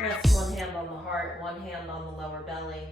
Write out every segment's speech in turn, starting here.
Rest one hand on the heart, one hand on the lower belly.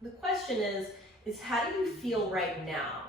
The question is how do you feel right now?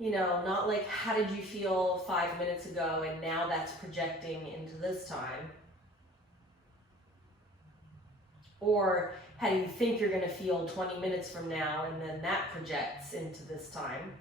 You know, not like how did you feel 5 minutes ago and now that's projecting into this time. Or how do you think you're going to feel 20 minutes from now and then that projects into this time.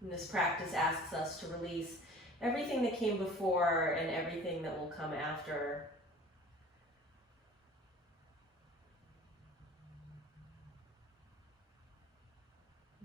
And this practice asks us to release everything that came before and everything that will come after.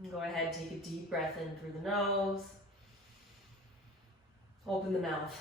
And go ahead, take a deep breath in through the nose. Open the mouth.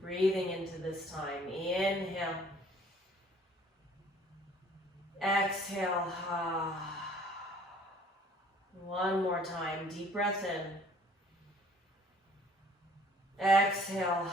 Breathing into this time. Inhale. Exhale. One more time. Deep breath in. Exhale.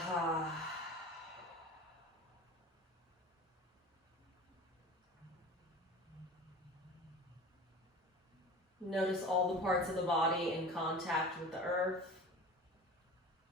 Notice all the parts of the body in contact with the earth.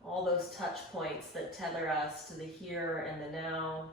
All those touch points that tether us to the here and the now.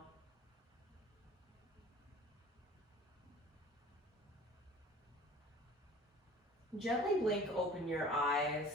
Gently blink open your eyes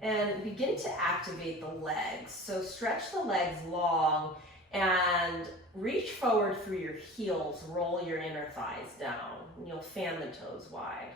and begin to activate the legs. So stretch the legs long and reach forward through your heels. Roll your inner thighs down. You'll fan the toes wide.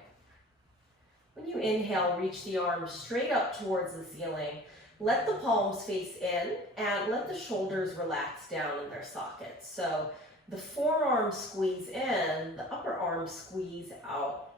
When you inhale, reach the arms straight up towards the ceiling. Let the palms face in and let the shoulders relax down in their sockets. So the forearms squeeze in, the upper arms squeeze out.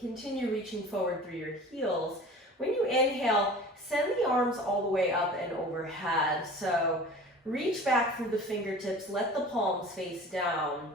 Continue reaching forward through your heels. When you inhale, send the arms all the way up and overhead. So reach back through the fingertips, let the palms face down.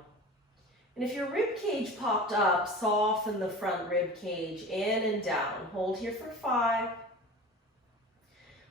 And if your rib cage popped up, soften the front rib cage in and down. Hold here for 5.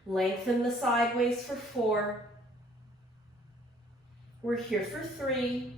Lengthen the sideways for 4. We're here for 3.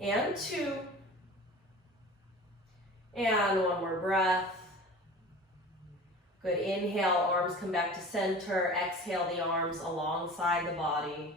And 2. And one more breath. Good. Inhale, arms come back to center. Exhale the arms alongside the body.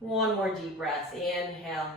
One more deep breath. Inhale.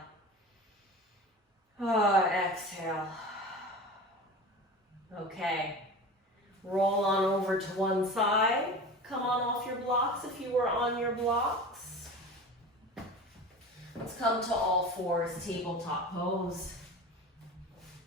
Exhale. Okay. Roll on over to one side. Come on off your blocks if you were on your blocks. Let's come to all fours, tabletop pose.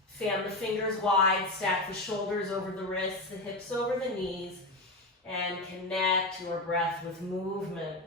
Fan the fingers wide, stack the shoulders over the wrists, the hips over the knees, and connect your breath with movement.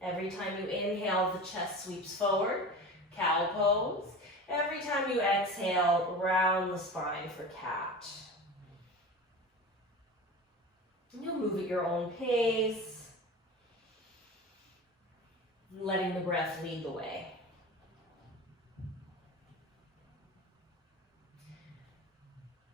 Every time you inhale, the chest sweeps forward, cow pose. Every time you exhale, round the spine for cat. And you'll move at your own pace, letting the breath lead the way.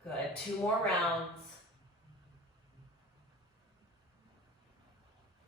Good. 2 more rounds.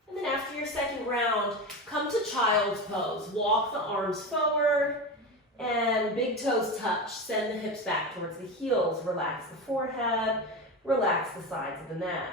And then after your second round, come to child's pose. Walk the arms forward and big toes touch. Send the hips back towards the heels. Relax the forehead. Relax the sides of the neck.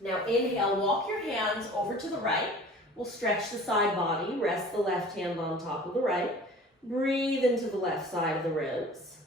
Now inhale, walk your hands over to the right. We'll stretch the side body. Rest the left hand on top of the right. Breathe into the left side of the ribs.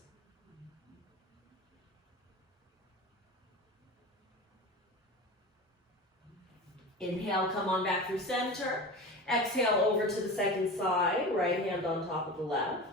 Inhale, come on back through center. Exhale over to the second side, right hand on top of the left.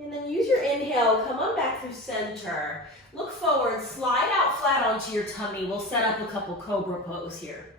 And then use your inhale, come on back through center. Look forward, slide out flat onto your tummy. We'll set up a couple cobra pose here.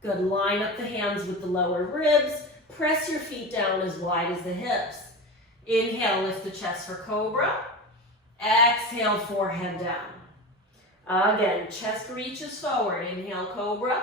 Good, line up the hands with the lower ribs. Press your feet down as wide as the hips. Inhale, lift the chest for cobra. Exhale, forehead down. Again, chest reaches forward. Inhale, cobra.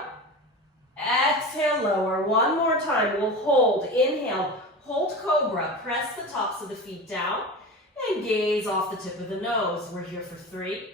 Exhale, lower. One more time. We'll hold. Inhale, hold cobra. Press the tops of the feet down and gaze off the tip of the nose. We're here for 3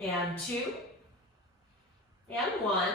and 2 and 1.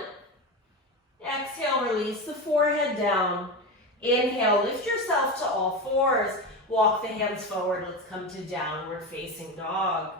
Exhale, release the forehead down. Inhale, lift yourself to all fours. Walk the hands forward. Let's come to downward facing dog.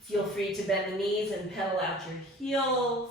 Feel free to bend the knees and pedal out your heels.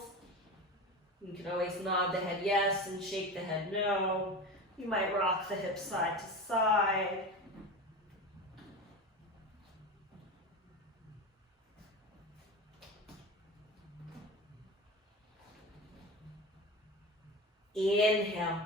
You can always nod the head yes and shake the head no. You might rock the hips side to side. Inhale.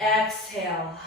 Exhale.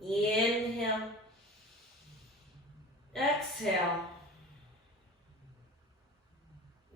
Inhale. Exhale.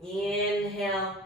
Inhale.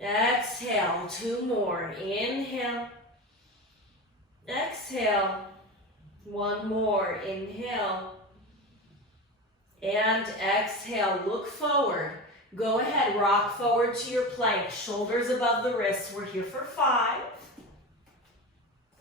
Exhale. 2 more. Inhale. Exhale. 1 more. Inhale. And exhale. Look forward. Go ahead. Rock forward to your plank. Shoulders above the wrists. We're here for 5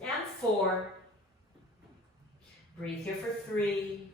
and 4. Breathe here for 3.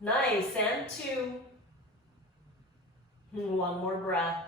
Nice, and 2. 1 more breath.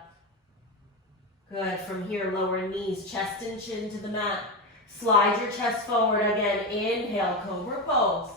Good, from here, lower knees, chest and chin to the mat. Slide your chest forward again. Inhale, cobra pose.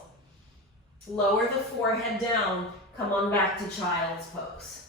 Lower the forehead down. Come on back to child's pose.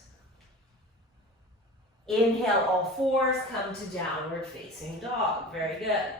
Inhale, all fours, come to downward facing dog. Very good.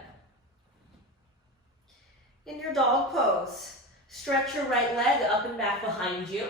In your dog pose, stretch your right leg up and back behind you.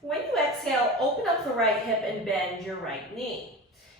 When you exhale, open up the right hip and bend your right knee.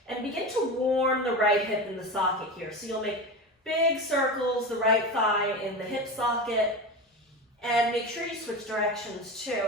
And begin to warm the right hip in the socket here. So you'll make big circles, the right thigh in the hip socket. And make sure you switch directions too.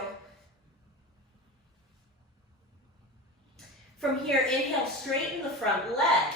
From here, inhale, straighten the front leg.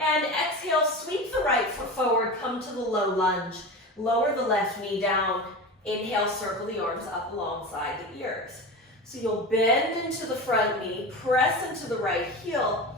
And exhale, sweep the right foot forward, come to the low lunge. Lower the left knee down. Inhale, circle the arms up alongside the ears. So you'll bend into the front knee, press into the right heel.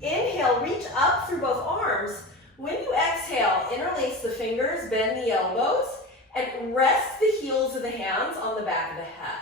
Inhale, reach up through both arms. When you exhale, interlace the fingers, bend the elbows, and rest the heels of the hands on the back of the head.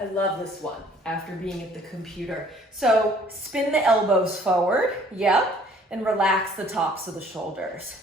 I love this one after being at the computer. So spin the elbows forward, yep, and relax the tops of the shoulders.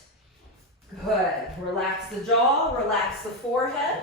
Good. Relax the jaw, relax the forehead.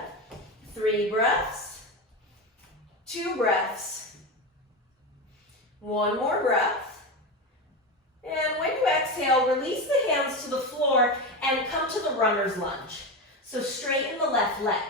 3 breaths. 2 breaths. 1 more breath. And when you exhale, release the hands to the floor and come to the runner's lunge. So straighten the left leg.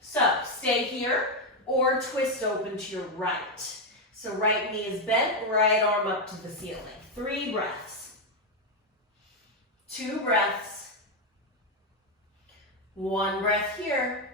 So stay here or twist open to your right. So right knee is bent, right arm up to the ceiling. 3 breaths. 2 breaths. 1 breath here.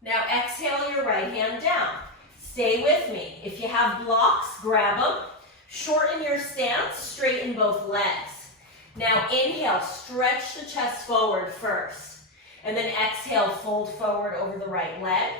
Now exhale your right hand down. Stay with me. If you have blocks, grab them. Shorten your stance, straighten both legs. Now inhale, stretch the chest forward first. And then exhale, fold forward over the right leg.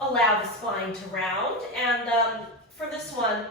Allow the spine to round. And for this one,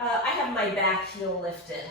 I have my back heel lifted.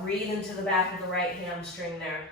Breathe into the back of the right hamstring there.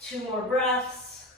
2 more breaths.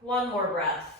1 more breath.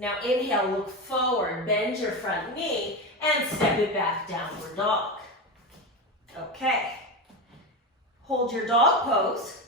Now inhale, look forward, bend your front knee, and step it back, downward dog. Okay. Hold your dog pose,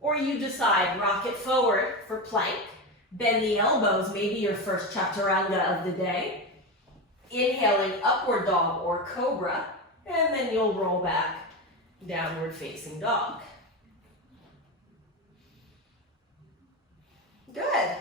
or you decide, rock it forward for plank. Bend the elbows, maybe your first chaturanga of the day. Inhaling upward dog or cobra, and then you'll roll back, downward facing dog. Good.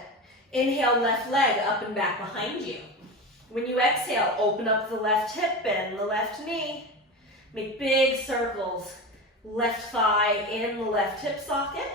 Inhale, left leg up and back behind you. When you exhale, open up the left hip, bend the left knee. Make big circles, left thigh in the left hip socket,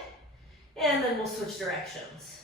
and then we'll switch directions.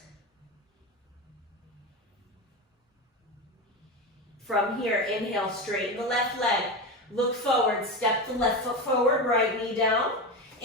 From here, inhale, straighten the left leg. Look forward, step the left foot forward, right knee down.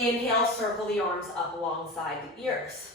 Inhale, circle the arms up alongside the ears.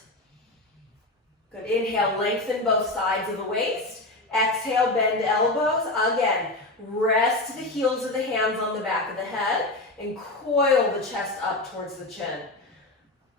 Good. Inhale, lengthen both sides of the waist. Exhale, bend elbows. Again, rest the heels of the hands on the back of the head and coil the chest up towards the chin.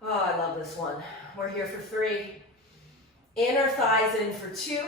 Oh, I love this one. We're here for 3. Inner thighs in for 2.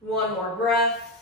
1 more breath.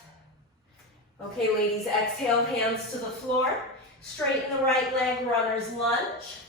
Okay, ladies, exhale, hands to the floor. Straighten the right leg, runner's lunge.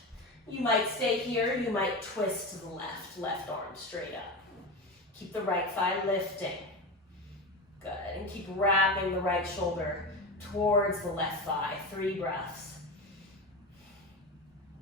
You might stay here, you might twist to the left arm straight up. Keep the right thigh lifting. Good, and keep wrapping the right shoulder towards the left thigh. 3 breaths.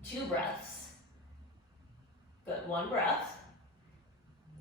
2 breaths. Good, 1 breath.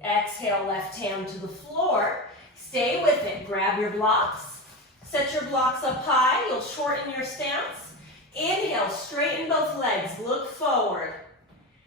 Exhale, left hand to the floor. Stay with it, grab your blocks. Set your blocks up high, you'll shorten your stance. Inhale, straighten both legs, look forward.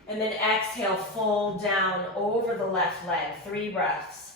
And then exhale, fold down over the left leg. 3 breaths.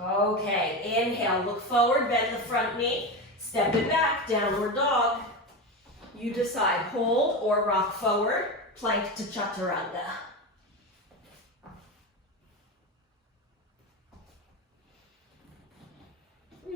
Okay, inhale, look forward, bend the front knee. Step it back, downward dog. You decide, hold or rock forward, plank to chaturanga.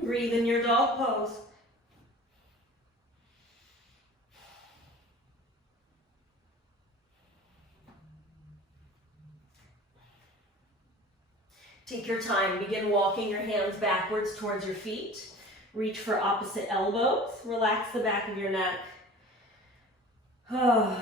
Breathe in your dog pose. Take your time. Begin walking your hands backwards towards your feet. Reach for opposite elbows. Relax the back of your neck. And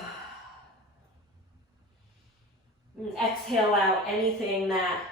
exhale out anything that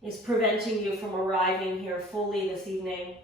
is preventing you from arriving here fully this evening.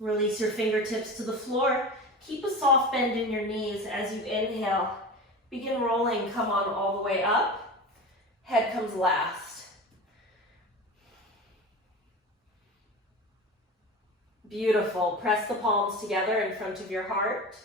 Release your fingertips to the floor. Keep a soft bend in your knees as you inhale. Begin rolling, come on all the way up. Head comes last. Beautiful. Press the palms together in front of your heart.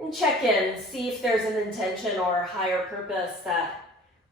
And check in, see if there's an intention or higher purpose that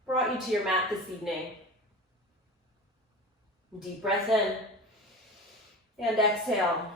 brought you to your mat this evening. Deep breath in and exhale.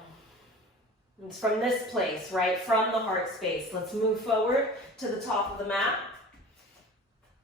It's from this place, right from the heart space. Let's move forward to the top of the mat.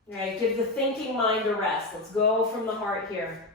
All right, give the thinking mind a rest. Let's go from the heart here.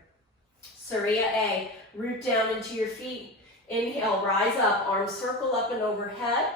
Surya A, root down into your feet. Inhale, rise up, arms circle up and overhead.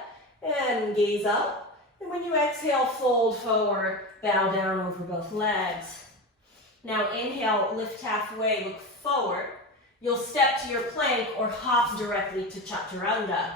And gaze up. And when you exhale, fold forward, bow down over both legs. Now inhale, lift halfway, look forward. You'll step to your plank or hop directly to chaturanga.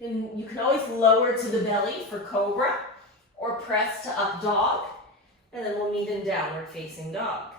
And you can always lower to the belly for cobra or press to up dog. And then we'll meet in downward facing dog.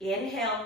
Inhale.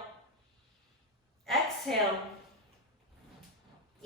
Exhale.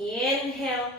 Inhale,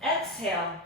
exhale,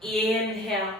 inhale,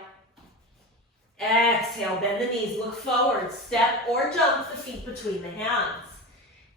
exhale, bend the knees, look forward, step or jump the feet between the hands.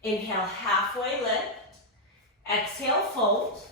Inhale, halfway lift, exhale, fold,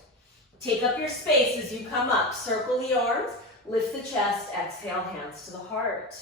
take up your space as you come up, circle the arms, lift the chest, exhale, hands to the heart.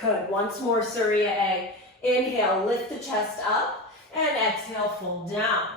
Good, once more, Surya A. Inhale, lift the chest up. And exhale, fold down.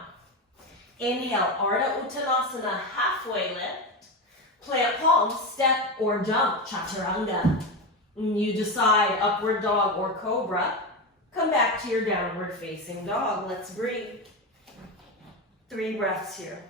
Inhale, Ardha Uttanasana, halfway lift. Plant palms, step or jump, chaturanga. You decide upward dog or cobra. Come back to your downward facing dog. Let's breathe. 3 breaths here.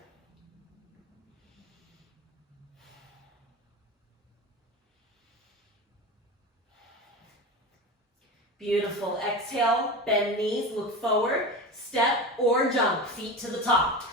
Beautiful. Exhale, bend knees, look forward, step or jump, feet to the top.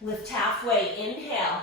Lift halfway, inhale.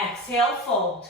Exhale, fold.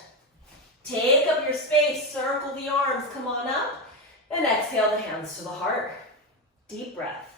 Take up your space, circle the arms, come on up. And exhale the hands to the heart. Deep breath.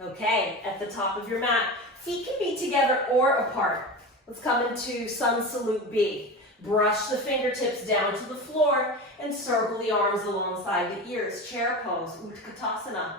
Okay, at the top of your mat, feet can be together or apart. Let's come into Sun Salute B. Brush the fingertips down to the floor and circle the arms alongside the ears. Chair pose, Utkatasana.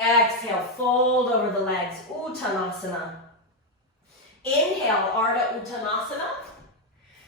Exhale, fold over the legs, Uttanasana. Inhale, Ardha Uttanasana.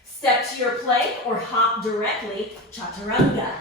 Step to your plank or hop directly, Chaturanga.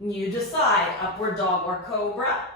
You decide, upward dog or cobra.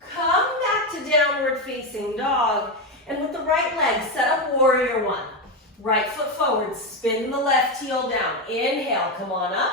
Come back to downward facing dog. And with the right leg, set up warrior one. Right foot forward, spin the left heel down. Inhale, come on up.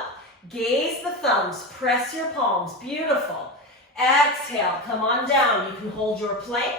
Gaze the thumbs, press your palms, beautiful. Exhale, come on down. You can hold your plank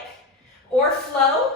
or flow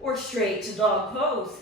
or straight to dog pose.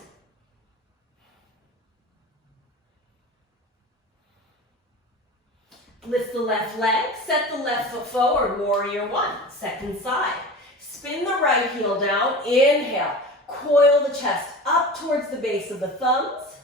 Lift the left leg, set the left foot forward, warrior one, second side. Spin the right heel down, inhale, coil the chest up towards the base of the thumbs.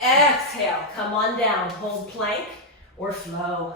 Exhale, come on down, hold plank or flow.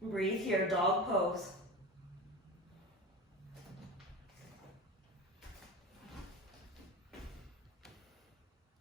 Breathe here, dog pose.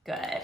Good.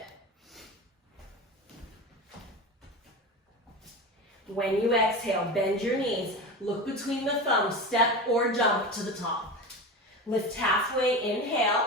When you exhale, bend your knees. Look between the thumbs, step or jump to the top. Lift halfway, inhale.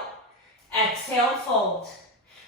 Exhale, fold.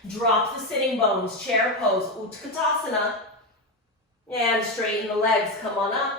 Drop the sitting bones, chair pose, Utkatasana. And straighten the legs, come on up.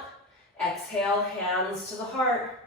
Exhale, hands to the heart.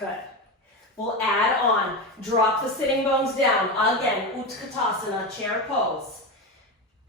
Good. We'll add on. Drop the sitting bones down. Again, Utkatasana, chair pose.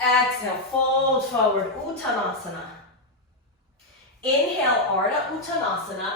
Exhale, fold forward, Uttanasana. Inhale, Ardha Uttanasana.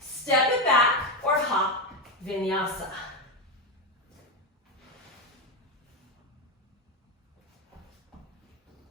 Step it back or hop, Vinyasa.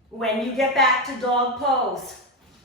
When you get back to dog pose,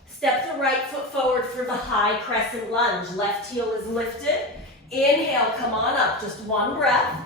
step the right foot forward for the high crescent lunge. Left heel is lifted. Inhale, come on up, just one breath.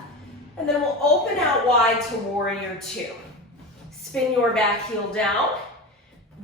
And then we'll open out wide to warrior two. Spin your back heel down.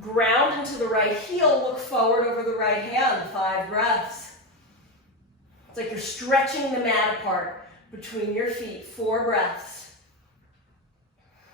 Ground into the right heel, look forward over the right hand, 5 breaths. It's like you're stretching the mat apart between your feet, 4 breaths.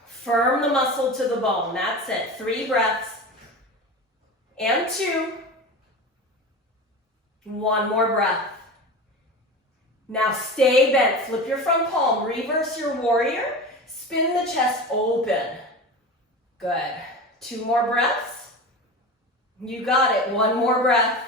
Firm the muscle to the bone, that's it, 3 breaths. And 2. 1 more breath. Now stay bent, flip your front palm, reverse your warrior, spin the chest open. Good. 2 more breaths. You got it. 1 more breath.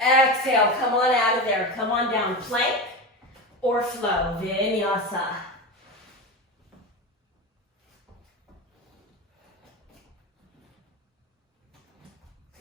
Exhale. Come on out of there. Come on down. Plank or flow. Vinyasa.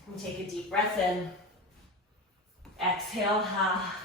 And take a deep breath in. Exhale. Ha.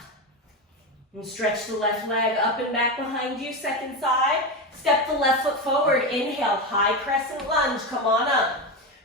And stretch the left leg up and back behind you. Second side. Step the left foot forward. Inhale, high crescent lunge. Come on up.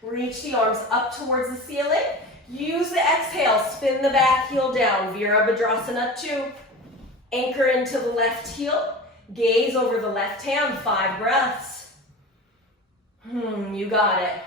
Reach the arms up towards the ceiling. Use the exhale. Spin the back heel down. Virabhadrasana 2. Anchor into the left heel. Gaze over the left hand. 5 breaths. You got it.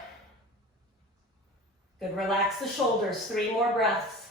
Good. Relax the shoulders. 3 more breaths.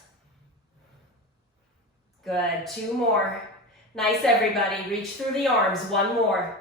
Good. 2 more. Nice, everybody. Reach through the arms. 1 more.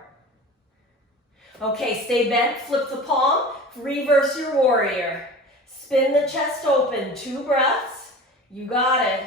Okay, stay bent, flip the palm, reverse your warrior. Spin the chest open, 2 breaths. You got it.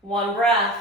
1 breath.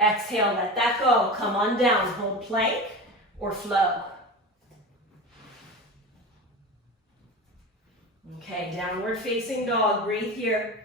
Exhale, let that go. Come on down, hold plank or flow. Okay, downward facing dog, breathe here.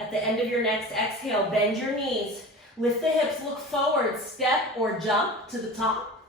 At the end of your next exhale, bend your knees. Lift the hips, look forward, step or jump to the top.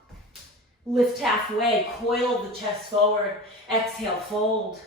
Lift halfway, coil the chest forward. Exhale, fold.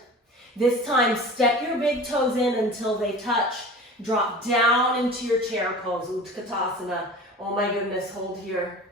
This time, step your big toes in until they touch. Drop down into your chair pose, Utkatasana. Oh my goodness, hold here.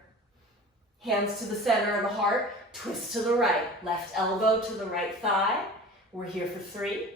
Hands to the center of the heart, twist to the right. Left elbow to the right thigh. We're here for 3.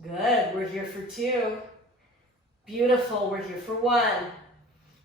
Good, we're here for 2. Beautiful, we're here for 1.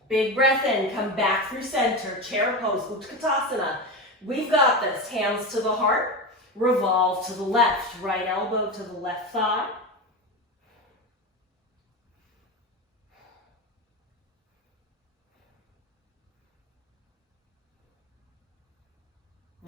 Big breath in, come back through center, chair pose, Utkatasana. We've got this, hands to the heart, revolve to the left, right elbow to the left thigh.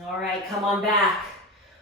All right, come on back.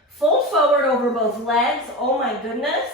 Fold forward over both legs. Oh my goodness.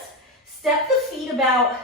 Step the feet about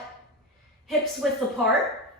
hips width apart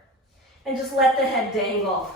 and just let the head dangle.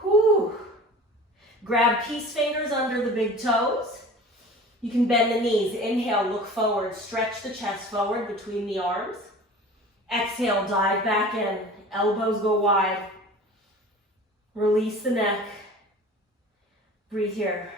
Whew. Grab peace fingers under the big toes. You can bend the knees. Inhale, look forward. Stretch the chest forward between the arms. Exhale, dive back in. Elbows go wide. Release the neck. Breathe here.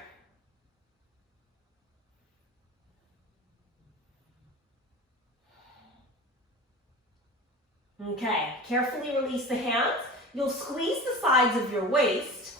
Okay, carefully release the hands. You'll squeeze the sides of your waist.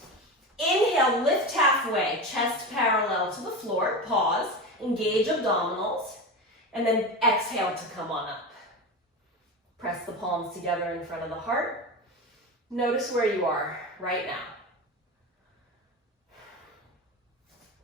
Inhale, lift halfway, chest parallel to the floor. Pause, engage abdominals, and then exhale to come on up. Press the palms together in front of the heart. Notice where you are right now.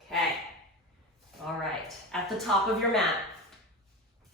Okay, all right, at the top of your mat,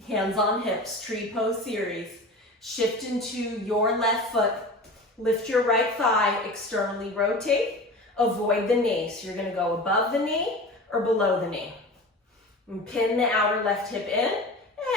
hands on hips, tree pose series. Shift into your left foot, lift your right thigh, externally rotate, avoid the knee. So you're gonna go above the knee or below the knee. And pin the outer left hip in,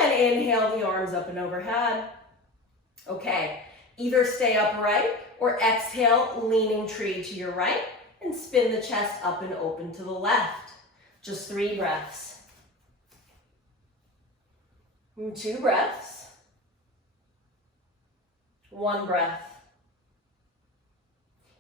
and inhale the arms up and overhead. Okay, either stay upright or exhale, leaning tree to your right, and spin the chest up and open to the left. Just 3 breaths. And 2 breaths. 1 breath.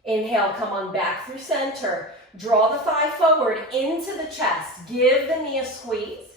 Inhale, come on back through center. Draw the thigh forward into the chest. Give the knee a squeeze.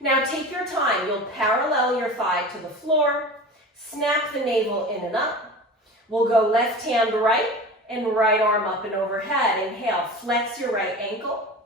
Now take your time. You'll parallel your thigh to the floor. Snap the navel in and up. We'll go left hand right and right arm up and overhead. Inhale, flex your right ankle.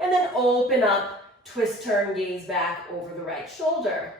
And then open up, twist, turn, gaze back over the right shoulder.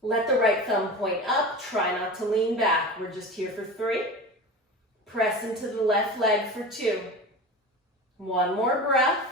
Let the right thumb point up. Try not to lean back. We're just here for 3. Press into the left leg for 2. 1 more breath.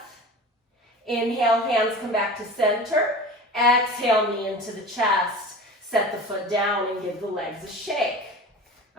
Inhale, hands come back to center. Exhale, knee into the chest. Set the foot down and give the legs a shake.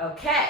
Okay.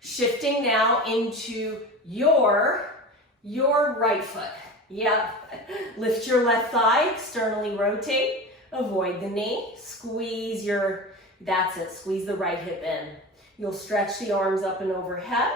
Shifting now into your right foot. Yep. Lift your left thigh, externally rotate. Avoid the knee, squeeze that's it, squeeze the right hip in. You'll stretch the arms up and overhead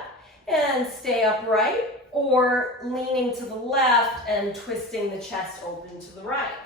and stay upright or leaning to the left and twisting the chest open to the right.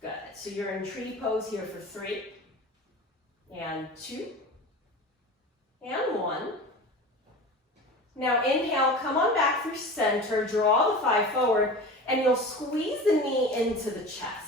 Good, so you're in tree pose here for 3 and 2 and 1. Now inhale, come on back through center, draw the thigh forward, and you'll squeeze the knee into the chest.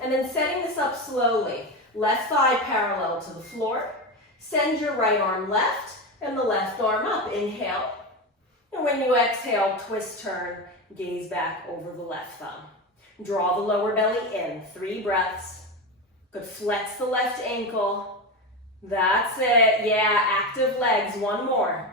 And then setting this up slowly, left thigh parallel to the floor. Send your right arm left and the left arm up. Inhale. And when you exhale, twist, turn, gaze back over the left thumb. Draw the lower belly in. 3 breaths. Good. Flex the left ankle. That's it. Yeah, active legs. 1 more.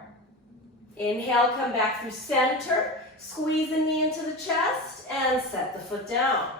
Inhale, come back through center. Squeeze the knee into the chest and set the foot down.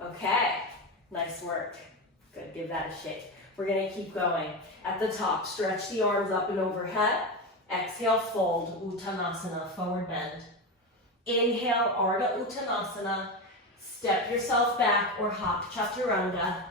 Okay. Nice work. Good, give that a shake. We're gonna keep going. At the top, stretch the arms up and overhead. Exhale, fold, Uttanasana, forward bend. Inhale, Ardha Uttanasana. Step yourself back or hop Chaturanga.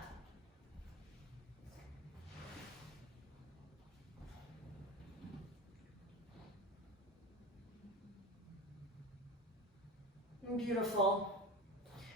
Beautiful.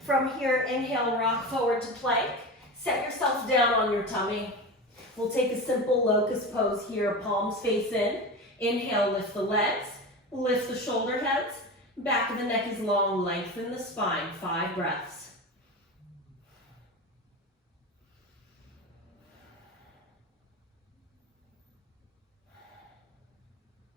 From here, inhale, rock forward to plank. Set yourself down on your tummy. We'll take a simple locust pose here, palms face in. Inhale, lift the legs, lift the shoulder heads. Back of the neck is long, lengthen the spine. 5 breaths.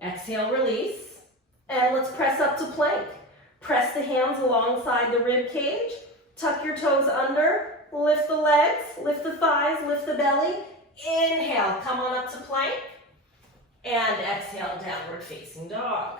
Exhale, release. And let's press up to plank. Press the hands alongside the rib cage. Tuck your toes under. Lift the legs, lift the thighs, lift the belly. Inhale, come on up to plank. And exhale, downward facing dog.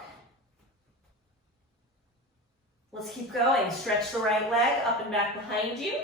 Let's keep going. Stretch the right leg up and back behind you.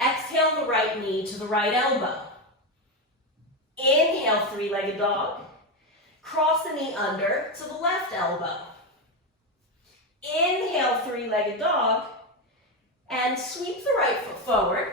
Exhale the right knee to the right elbow. Inhale, 3-legged dog. Cross the knee under to the left elbow. Inhale, three-legged dog, and sweep the right foot forward.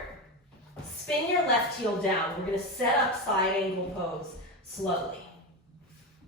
Spin your left heel down. We're going to set up side angle pose slowly.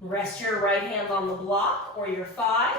Rest your right hand on the block or your thigh,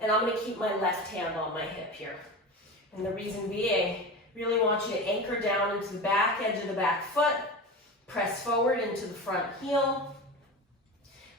and I'm going to keep my left hand on my hip here. And the reason being, really want you to anchor down into the back edge of the back foot, press forward into the front heel,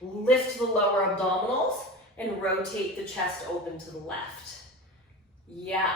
lift the lower abdominals, and rotate the chest open to the left. Yeah.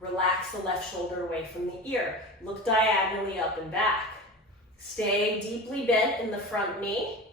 Relax the left shoulder away from the ear. Look diagonally up and back. Stay deeply bent in the front knee.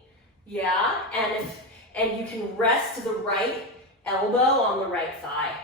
Yeah, and you can rest the right elbow on the right thigh.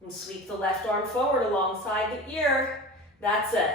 And sweep the left arm forward alongside the ear. That's it.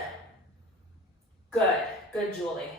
Good, good, Julie.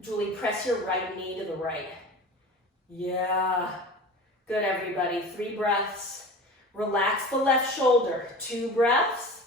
Julie, press your right knee to the right. Yeah, good, everybody. 3 breaths. Relax the left shoulder. 2 breaths.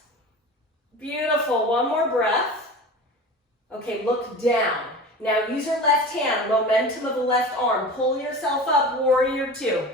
Beautiful. 1 more breath. Okay, look down. Now use your left hand, momentum of the left arm. Pull yourself up, warrior 2.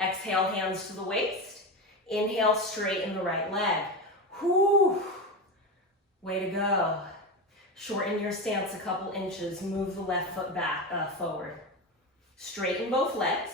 Exhale, hands to the waist. Inhale, straighten the right leg. Whew. Way to go. Shorten your stance a couple inches. Move the left foot back, forward. Straighten both legs.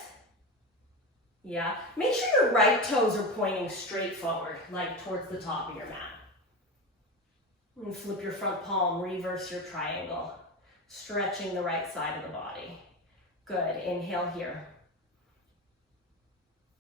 Yeah, make sure your right toes are pointing straight forward, like towards the top of your mat. And flip your front palm, reverse your triangle, stretching the right side of the body. Good, inhale here.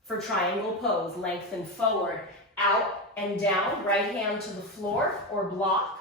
For triangle pose, lengthen forward, out and down, right hand to the floor or block.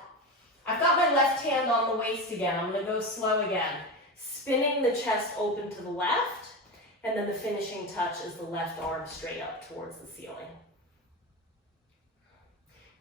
I've got my left hand on the waist again. I'm gonna go slow again. Spinning the chest open to the left. And then the finishing touch is the left arm straight up towards the ceiling.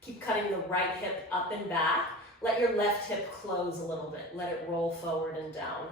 Keep cutting the right hip up and back. Let your left hip close a little bit. Let it roll forward and down.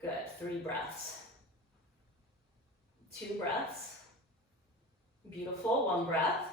Good. 3 breaths. 2 breaths. Beautiful. 1 breath.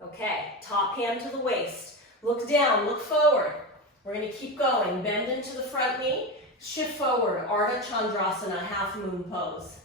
Okay. Top hand to the waist. Look down. Look forward. We're going to keep going. Bend into the front knee. Shift forward, Ardha Chandrasana, half moon pose.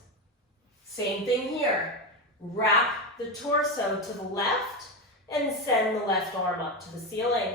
Same thing here. Wrap the torso to the left and send the left arm up to the ceiling.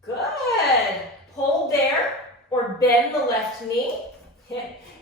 Good. Hold there or bend the left knee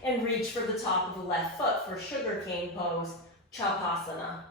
and reach for the top of the left foot for sugar cane pose, Chapasana.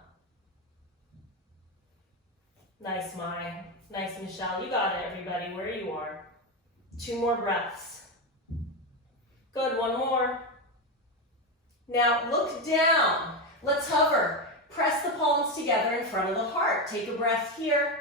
Nice, Mai. Nice, Michelle. You got it, everybody, where you are. 2 more breaths. Good, 1 more. Now look down. Let's hover. Press the palms together in front of the heart. Take a breath here.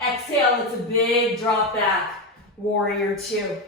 Exhale, it's a big drop back. Warrior 2.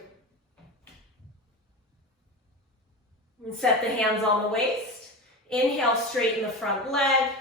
And set the hands on the waist. Inhale, straighten the front leg.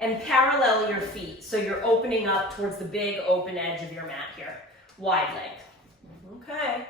And parallel your feet. So you're opening up towards the big open edge of your mat here. Wide leg. Okay.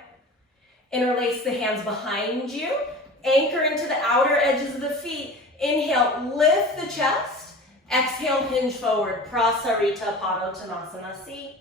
Interlace the hands behind you. Anchor into the outer edges of the feet. Inhale, lift the chest. Exhale, hinge forward. Prasarita Padottanasana seat.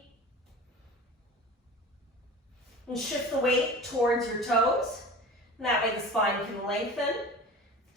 And shift the weight towards your toes. And that way the spine can lengthen.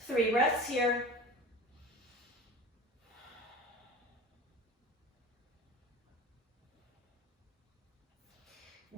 3 breaths here.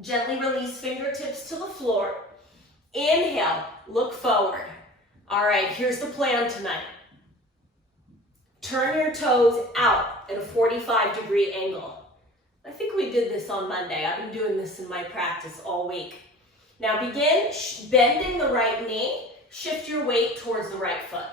Gently release fingertips to the floor. Inhale, look forward. All right, here's the plan tonight. Turn your toes out at a 45-degree angle. I think we did this on Monday. I've been doing this in my practice all week. Now begin bending the right knee. Shift your weight towards the right foot.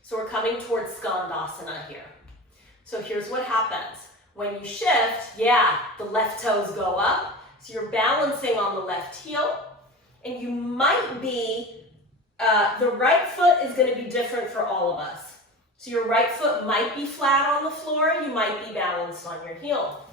So we're coming towards Skandasana here. So here's what happens. When you shift, the left toes go up. So you're balancing on the left heel, and you might be, the right foot is going to be different for all of us. So your right foot might be flat on the floor, you might be balanced on your heel.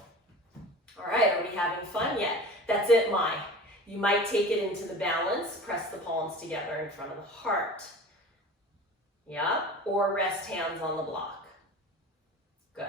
All right, are we having fun yet? That's it, Mai. You might take it into the balance, press the palms together in front of the heart. Yeah, or rest hands on the block. Good.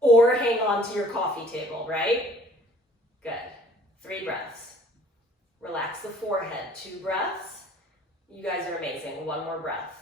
Or hang on to your coffee table, right? Good. 3 breaths. Relax the forehead. 2 breaths. You guys are amazing. 1 more breath.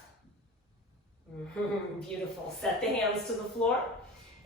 Beautiful. Set the hands to the floor.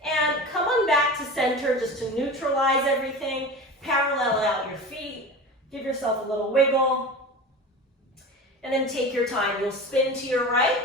And come on back to center just to neutralize everything. Parallel out your feet. Give yourself a little wiggle. And then take your time. You'll spin to your right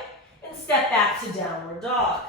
and step back to downward dog.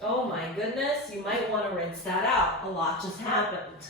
Oh my goodness, you might want to rinse that out. A lot just happened.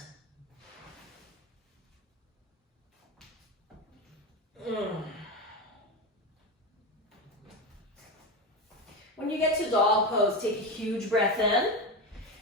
When you get to dog pose, take a huge breath in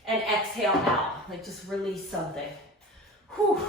and exhale out. Like just release something. Whew.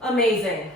Amazing.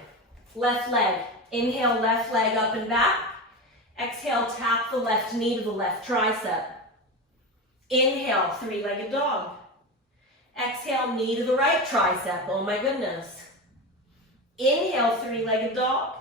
Left leg. Inhale, left leg up and back. Exhale, tap the left knee to the left tricep. Inhale, 3-legged dog. Exhale, knee to the right tricep. Oh my goodness. Inhale, 3-legged dog.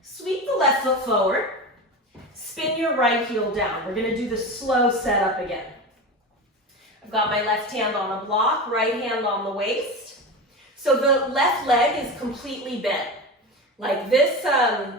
Sweep the left foot forward. Spin your right heel down. We're going to do the slow setup again. I've got my left hand on a block, right hand on the waist. So the left leg is completely bent. Like this,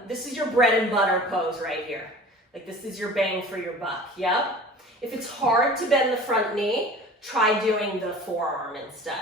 this is your bread and butter pose right here. Like this is your bang for your buck, yep? If it's hard to bend the front knee, try doing the forearm instead.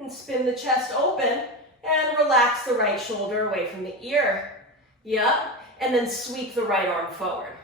And spin the chest open and relax the right shoulder away from the ear. Yep. And then sweep the right arm forward.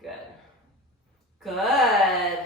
Good. Good.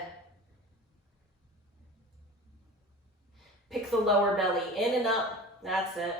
Pick the lower belly in and up. That's it.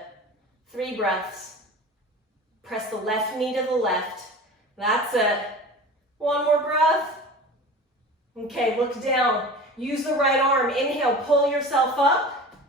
3 breaths. Press the left knee to the left. That's it. 1 more breath. Okay, look down. Use the right arm. Inhale, pull yourself up.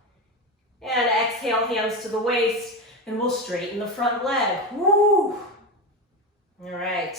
And exhale, hands to the waist. And we'll straighten the front leg. Woo! All right.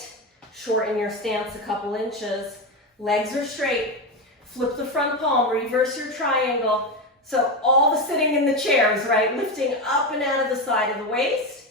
Shorten your stance a couple inches. Legs are straight. Flip the front palm. Reverse your triangle. So all the sitting in the chairs, right? Lifting up and out of the side of the waist.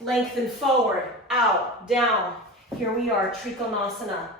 Lengthen forward, out, down. Here we are, Skandasana,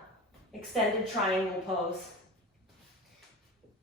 extended triangle pose.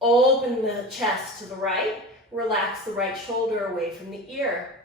Open the chest to the right. Relax the right shoulder away from the ear.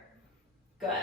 Good.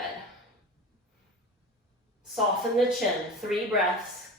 Soften the chin, 3 breaths.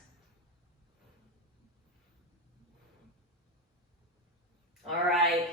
All right,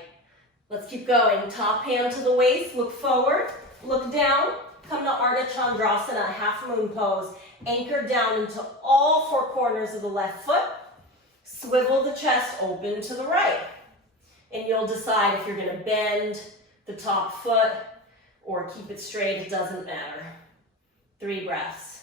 let's keep going. Top hand to the waist, look forward, look down. Come to Ardha Chandrasana, half moon pose. Anchor down into all 4 corners of the left foot. Swivel the chest open to the right. And you'll decide if you're going to bend the top foot or keep it straight. It doesn't matter. 3 breaths.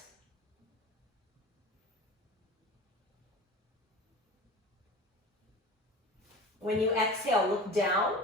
When you exhale, look down.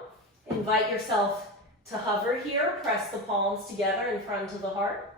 Invite yourself to hover here. Press the palms together in front of the heart.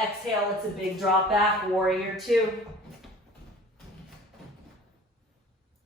Exhale, it's a big drop back, warrior 2.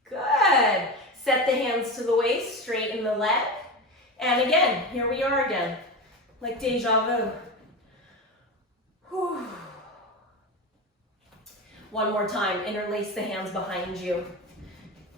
Good. Set the hands to the waist, straighten the leg. And again, here we are again, like deja vu. Whew. One more time, interlace the hands behind you.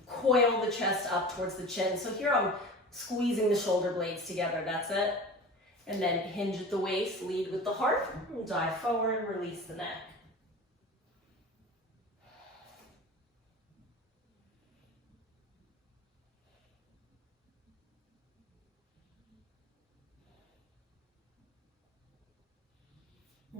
Coil the chest up towards the chin. So here I'm squeezing the shoulder blades together, that's it. And then hinge at the waist, lead with the heart, dive forward, release the neck.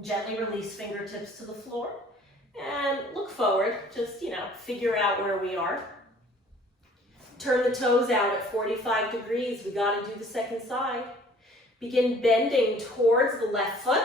Gently release fingertips to the floor and look forward, just, figure out where we are. Turn the toes out at 45 degrees. We got to do the second side. Begin bending towards the left foot.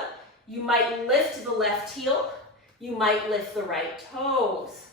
You might lift the left heel. You might lift the right toes.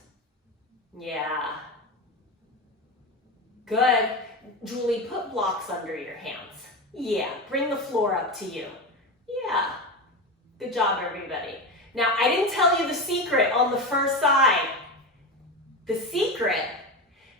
Yeah. Good. Julie, put blocks under your hands. Yeah. Bring the floor up to you. Yeah. Good job, everybody. Now, I didn't tell you the secret on the first side. The secret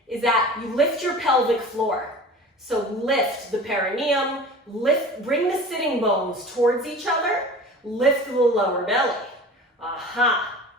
is that you lift your pelvic floor. So lift the perineum, bring the sitting bones towards each other, lift the lower belly. Aha.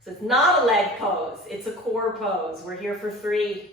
So it's not a leg pose, it's a core pose. We're here for 3.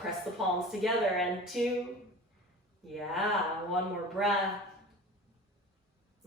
Press the palms together and 2, Yeah, one more breath.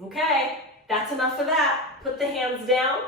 Okay, that's enough of that. Put the hands down.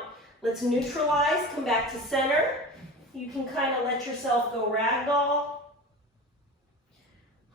Let's neutralize, come back to center. You can kind of let yourself go ragdoll.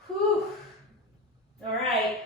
Whew. All right,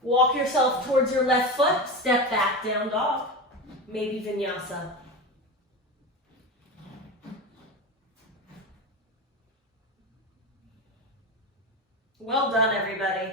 walk yourself towards your left foot, step back, down dog, maybe vinyasa. Well done, everybody.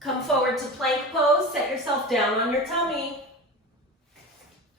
Come forward to plank pose, set yourself down on your tummy.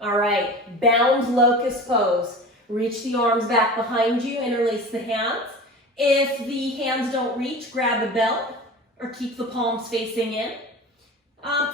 All right, bound locust pose. Reach the arms back behind you, interlace the hands. If the hands don't reach, grab a belt or keep the palms facing in.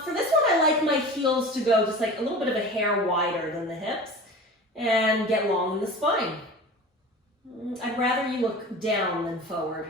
For this one, I like my heels to go just like a little bit of a hair wider than the hips and get long in the spine. I'd rather you look down than forward.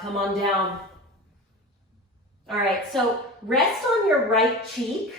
Come on down. All right, so rest on your right cheek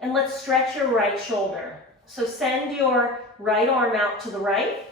and let's stretch your right shoulder. So send your right arm out to the right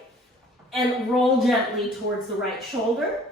and roll gently towards the right shoulder.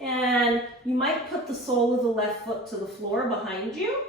And you might put the sole of the left foot to the floor behind you.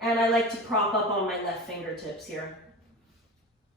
And I like to prop up on my left fingertips here.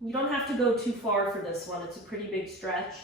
You don't have to go too far for this one. It's a pretty big stretch.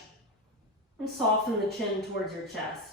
And soften the chin towards your chest.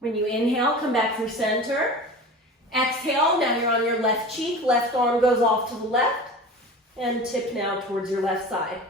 When you inhale, come back through center. Exhale, now you're on your left cheek. Left arm goes off to the left. And tip now towards your left side.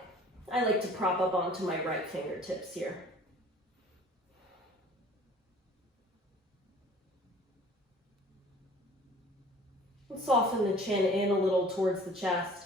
I like to prop up onto my right fingertips here. And soften the chin in a little towards the chest.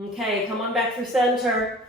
Okay, come on back through center.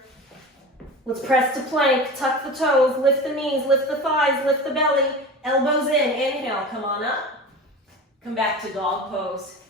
Let's press to plank, tuck the toes, lift the knees, lift the thighs, lift the belly, elbows in, inhale, come on up. Come back to dog pose.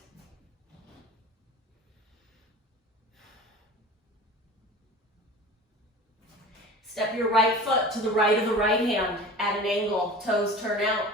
Step your right foot to the right of the right hand at an angle, toes turn out.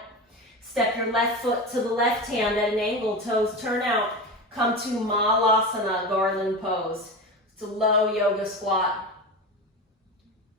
Step your left foot to the left hand at an angle, toes turn out. Come to Malasana, garland pose. It's a low yoga squat.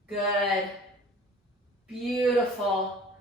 Good. Beautiful.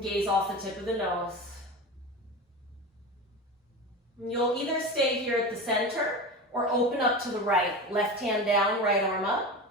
Gaze off the tip of the nose. You'll either stay here at the center or open up to the right. Left hand down, right arm up.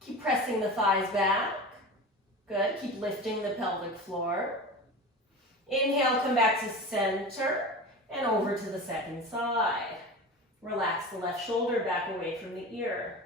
Keep pressing the thighs back. Good. Keep lifting the pelvic floor. Inhale, come back to center and over to the second side. Relax the left shoulder back away from the ear.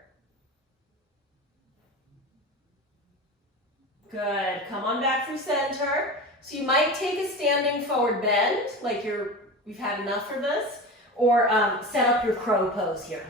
Good. Come on back through center. So you might take a standing forward bend, like you've had enough for this, or set up your crow pose here.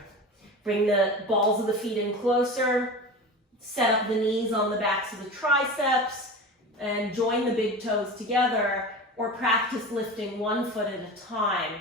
Bring the balls of the feet in closer. Set up the knees on the backs of the triceps and join the big toes together, or practice lifting one foot at a time.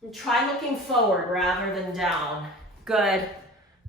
And try looking forward rather than down. Good.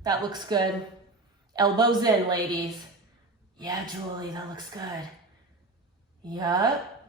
That looks good. Elbows in, ladies. Yeah, Julie, that looks good. Yup.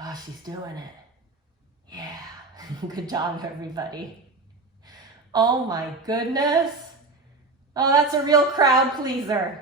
Oh, she's doing it. Yeah. Good job, everybody. Oh my goodness. Oh, that's a real crowd pleaser.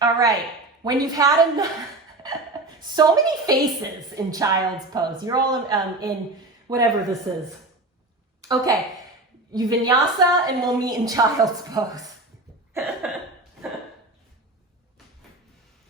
All right. When you've had enough, so many faces in child's pose. You're all in whatever this is. Okay. You vinyasa and we'll meet in child's pose.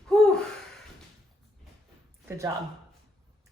Whew. Good job.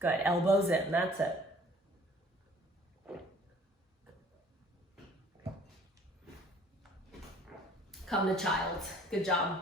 Good. Elbows in. That's it. Come to child's. Good job.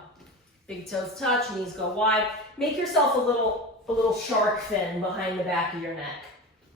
Big toes touch, knees go wide. Make yourself a little shark fin behind the back of your neck.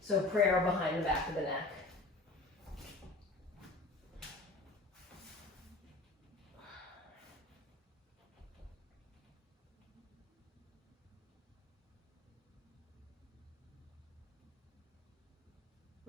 So prayer behind the back of the neck.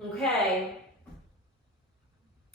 Okay.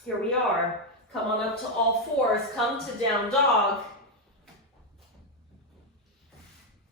Here we are. Come on up to all fours. Come to down dog.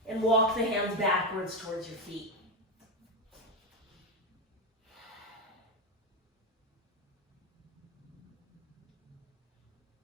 And walk the hands backwards towards your feet.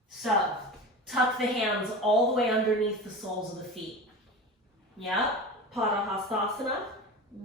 So, tuck the hands all the way underneath the soles of the feet. Yep. Padahastasana.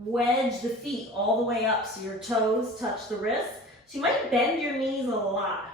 Wedge the feet all the way up so your toes touch the wrists. So you might bend your knees a lot.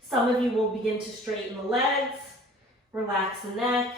Some of you will begin to straighten the legs, relax the neck.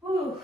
Whew.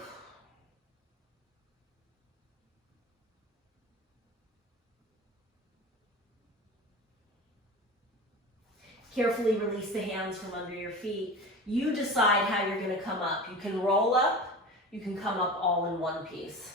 Carefully release the hands from under your feet. You decide how you're going to come up. You can roll up, you can come up all in one piece.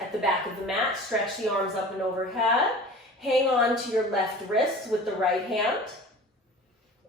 At the back of the mat, stretch the arms up and overhead. Hang on to your left wrist with the right hand.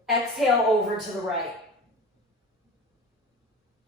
Exhale over to the right.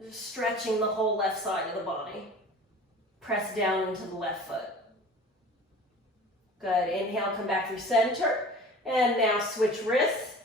Just stretching the whole left side of the body. Press down into the left foot. Good. Inhale, come back through center. And now switch wrists.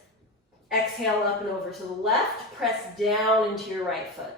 Exhale up and over to the left. Press down into your right foot.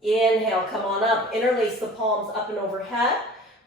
Inhale, come on up. Interlace the palms up and overhead.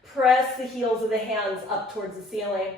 Press the heels of the hands up towards the ceiling.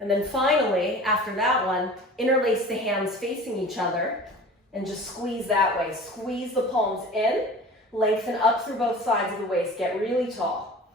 And then finally, after that one, interlace the hands facing each other and just squeeze that way. Squeeze the palms in, lengthen up through both sides of the waist, get really tall.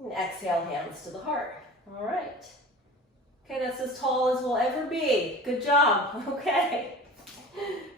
And exhale, hands to the heart. All right. Okay, that's as tall as we'll ever be. Good job. Okay.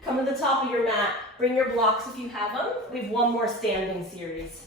Come to the top of your mat. Bring your blocks if you have them. We have one more standing series.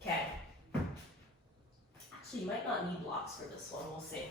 Okay. Actually, you might not need blocks for this one. We'll see.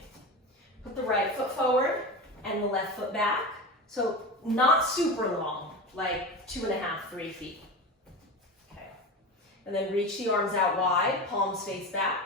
Put the right foot forward and the left foot back. So not super long, like 2.5, 3 feet. Okay. And then reach the arms out wide, palms face back.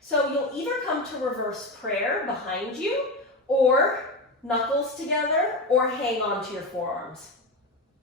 So you'll either come to reverse prayer behind you, or knuckles together, or hang on to your forearms.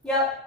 Yep.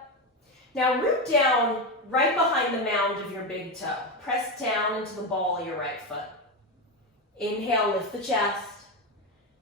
Now root down right behind the mound of your big toe. Press down into the ball of your right foot. Inhale, lift the chest.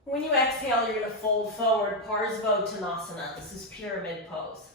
When you exhale, you're going to fold forward, Parsvottanasana. This is pyramid pose.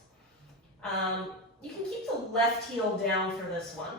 You can keep the left heel down for this one.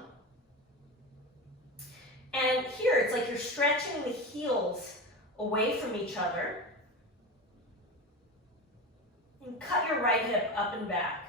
And here, it's like you're stretching the heels away from each other. And cut your right hip up and back.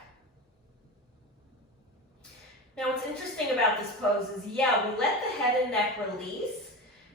Now, what's interesting about this pose is, yeah, we let the head and neck release,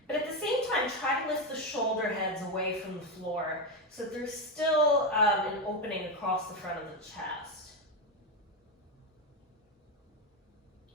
but at the same time, try to lift the shoulder heads away from the floor so that there's still an opening across the front of the chest.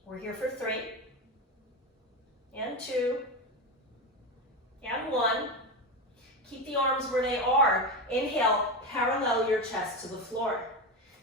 We're here for 3, and 2, and 1. Keep the arms where they are. Inhale, parallel your chest to the floor.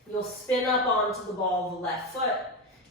You'll spin up onto the ball of the left foot.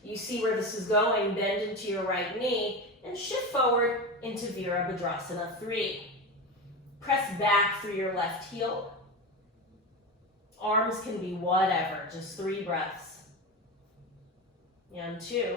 You see where this is going, bend into your right knee, and shift forward into Virabhadrasana 3. Press back through your left heel. Arms can be whatever, just 3 breaths. And 2.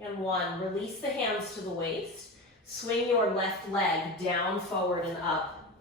And 1. Release the hands to the waist. Swing your left leg down, forward, and up.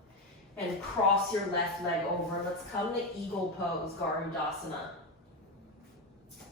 And cross your left leg over. Let's come to Eagle Pose, Garudasana.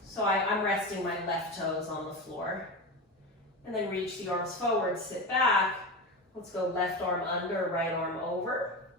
So I'm resting my left toes on the floor. And then reach the arms forward, sit back. Let's go left arm under, right arm over.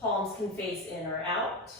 Palms can face in or out.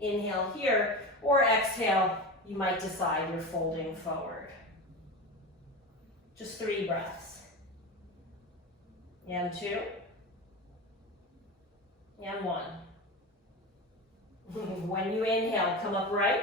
Inhale here, or exhale, you might decide you're folding forward. Just 3 breaths. And 2. And 1. When you inhale, come up right.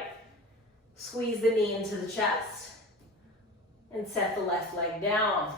Squeeze the knee into the chest and set the left leg down.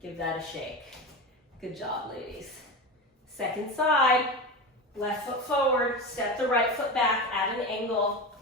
Give that a shake. Good job, ladies. Second side, left foot forward, step the right foot back at an angle.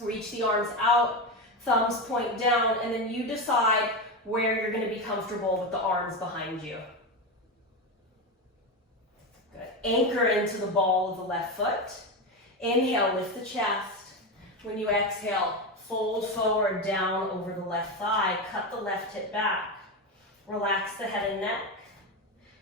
Reach the arms out, Thumbs point down, and then you decide where you're going to be comfortable with the arms behind you. Good. Anchor into the ball of the left foot. Inhale, lift the chest. When you exhale, fold forward down over the left thigh. Cut the left hip back. Relax the head and neck.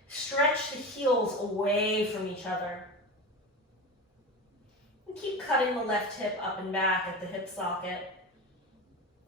Stretch the heels away from each other. And keep cutting the left hip up and back at the hip socket.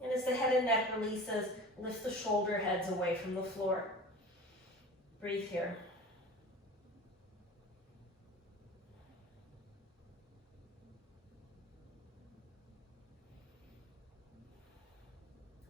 And as the head and neck releases, lift the shoulder heads away from the floor. Breathe here.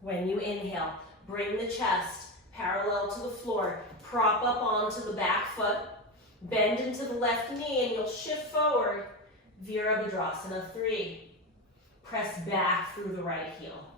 When you inhale, bring the chest parallel to the floor. Prop up onto the back foot. Bend into the left knee and you'll shift forward. Virabhadrasana 3. Press back through the right heel.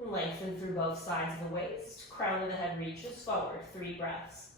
Lengthen through both sides of the waist. Crown of the head reaches forward. 3 breaths.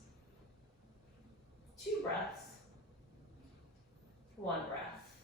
2 breaths. 1 breath.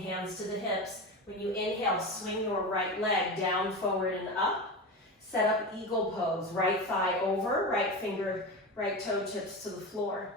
Hands to the hips. When you inhale, swing your right leg down, forward, and up. Set up eagle pose. Right thigh over, right finger, right toe tips to the floor.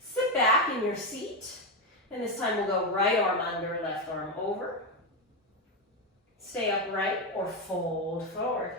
Sit back in your seat. And this time we'll go right arm under, left arm over. Stay upright or fold forward.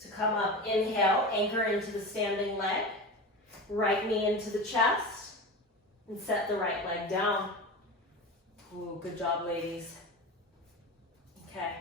To come up, inhale, anchor into the standing leg. Right knee into the chest. And set the right leg down. Ooh, good job, ladies. Okay.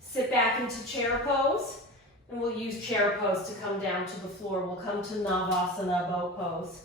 Sit back into chair pose. And we'll use chair pose to come down to the floor. We'll come to Navasana, bow pose.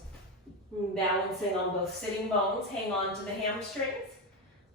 Balancing on both sitting bones. Hang on to the hamstrings.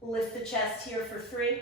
Lift the chest here for 3.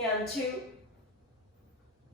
And 2.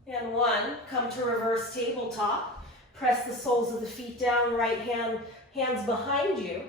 And 1. Come to reverse tabletop. Press the soles of the feet down. Right hands behind you.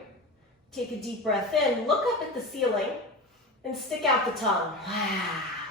Take a deep breath in. Look up at the ceiling. And stick out the tongue.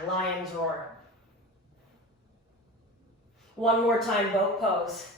Lion's roar. 1 more time, boat pose.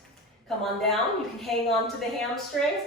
Come on down. You can hang on to the hamstrings.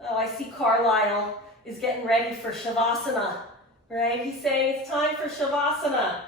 Oh, I see Carlisle is getting ready for Shavasana, right? He's saying it's time for Shavasana.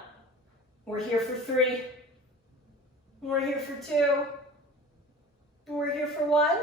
We're here for 3. We're here for 2. We're here for 1.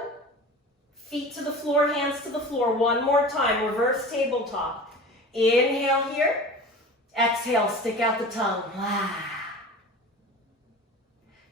Feet to the floor, hands to the floor. 1 more time, reverse tabletop. Inhale here. Exhale, stick out the tongue.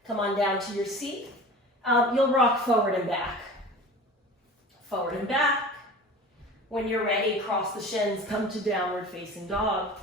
Come on down to your seat. You'll rock forward and back. Forward and back. When you're ready, cross the shins, come to downward facing dog.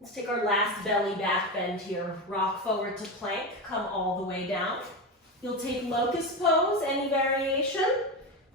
Let's take our last belly back bend here. Rock forward to plank, come all the way down. You'll take locust pose, any variation,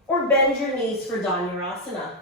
or bend your knees for Dhanurasana.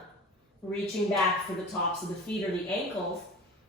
Reaching back for the tops of the feet or the ankles.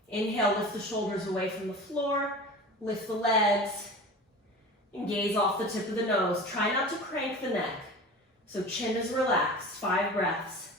Inhale, lift the shoulders away from the floor. Lift the legs. And gaze off the tip of the nose. Try not to crank the neck. So chin is relaxed. 5 breaths.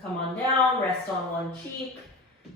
Come on down, rest on one cheek.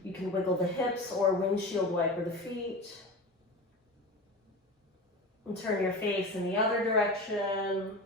You can wiggle the hips or windshield wiper the feet. And turn your face in the other direction.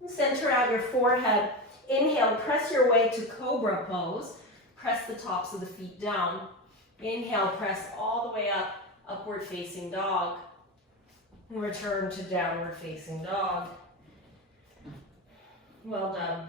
And center out your forehead. Inhale, press your way to cobra pose. Press the tops of the feet down. Inhale, press all the way up, upward facing dog. And return to downward facing dog. Well done.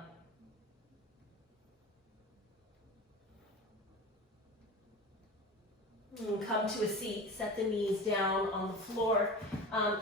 And come to a seat, set the knees down on the floor.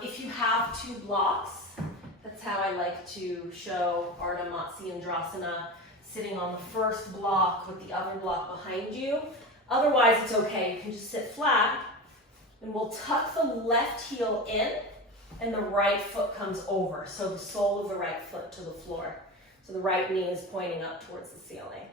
If you have 2 blocks, that's how I like to show Ardha Matsyendrasana, sitting on the first block with the other block behind you. Otherwise, it's okay. You can just sit flat, and we'll tuck the left heel in, and the right foot comes over, so the sole of the right foot to the floor. So the right knee is pointing up towards the ceiling.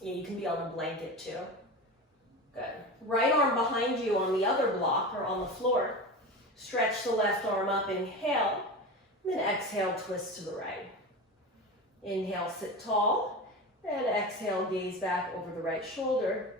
Yeah, you can be on a blanket too. Good. Right arm behind you on the other block or on the floor. Stretch the left arm up, inhale, and then exhale, twist to the right. Inhale, sit tall, and exhale, gaze back over the right shoulder.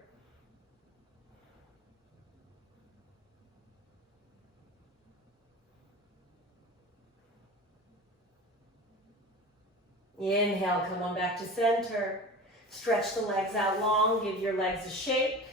Inhale, come on back to center. Stretch the legs out long, give your legs a shake.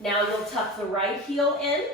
Now you'll tuck the right heel in,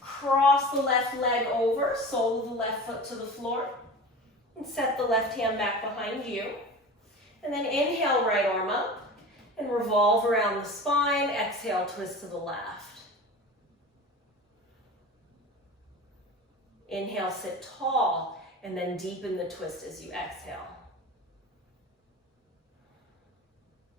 cross the left leg over, sole of the left foot to the floor, and set the left hand back behind you. And then inhale, right arm up, and revolve around the spine. Exhale, twist to the left. Inhale, sit tall, and then deepen the twist as you exhale.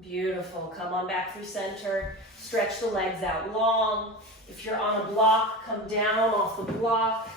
Beautiful. Come on back through center. Stretch the legs out long. If you're on a block, come down off the block.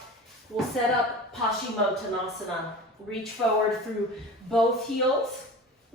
We'll set up Paschimottanasana. Reach forward through both heels.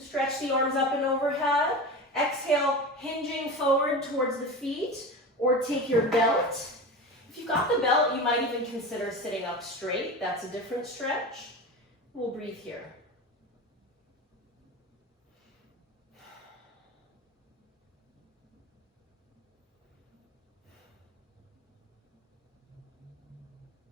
Stretch the arms up and overhead. Exhale, hinging forward towards the feet, or take your belt. If you've got the belt, you might even consider sitting up straight. That's a different stretch. We'll breathe here.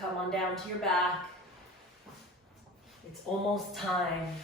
Come on down to your back. It's almost time.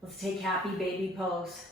Let's take happy baby pose.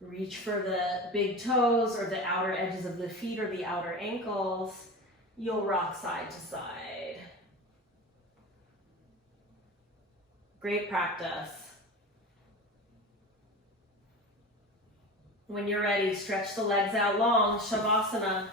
Reach for the big toes or the outer edges of the feet or the outer ankles. You'll rock side to side. Great practice. When you're ready, stretch the legs out long, Shavasana.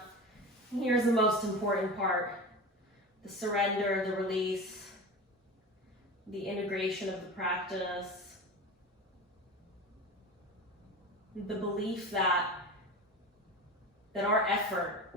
Here's the most important part. The surrender, the release, the integration of the practice, the belief that our effort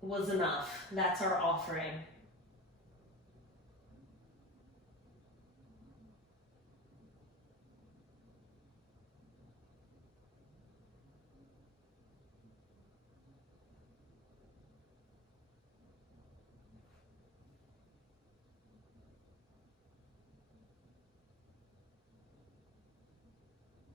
was enough. That's our offering.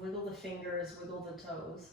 Wiggle the fingers, wiggle the toes.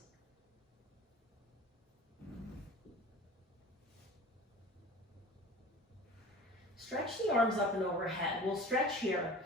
Stretch the arms up and overhead. We'll stretch here.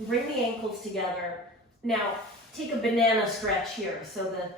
Bring the ankles together. Now, take a banana stretch here. So the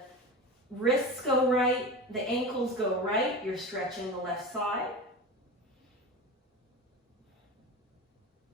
wrists go right, the ankles go right. You're stretching the left side.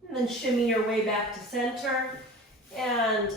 And then shimmy your way back to center. And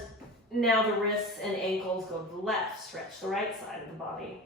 now the wrists and ankles go to the left. Stretch the right side of the body.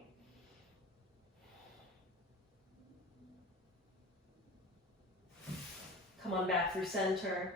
Come on back through center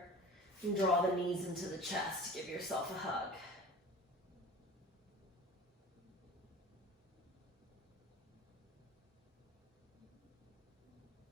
and draw the knees into the chest. Give yourself a hug.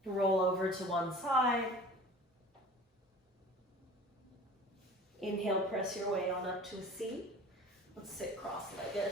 Roll over to one side. Inhale, press your way on up to a seat. Let's sit cross-legged.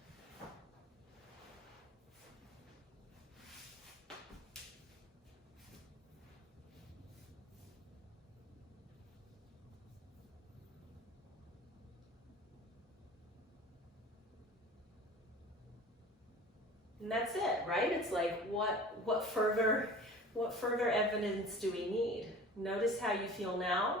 And that's it, right? It's like, what further evidence do we need? Notice how you feel now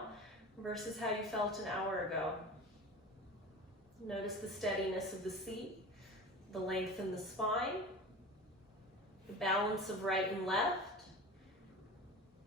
versus how you felt an hour ago. Notice the steadiness of the seat, the length in the spine, the balance of right and left,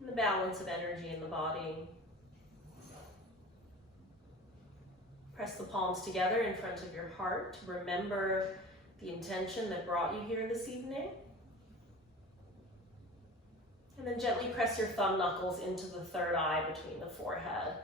and the balance of energy in the body. Press the palms together in front of your heart. Remember the intention that brought you here this evening. And then gently press your thumb knuckles into the third eye between the forehead,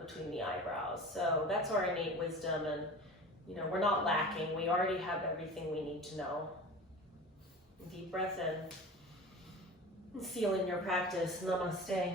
between the eyebrows. So that's our innate wisdom, and we're not lacking. We already have everything we need to know. Deep breath in. And seal in your practice. Namaste.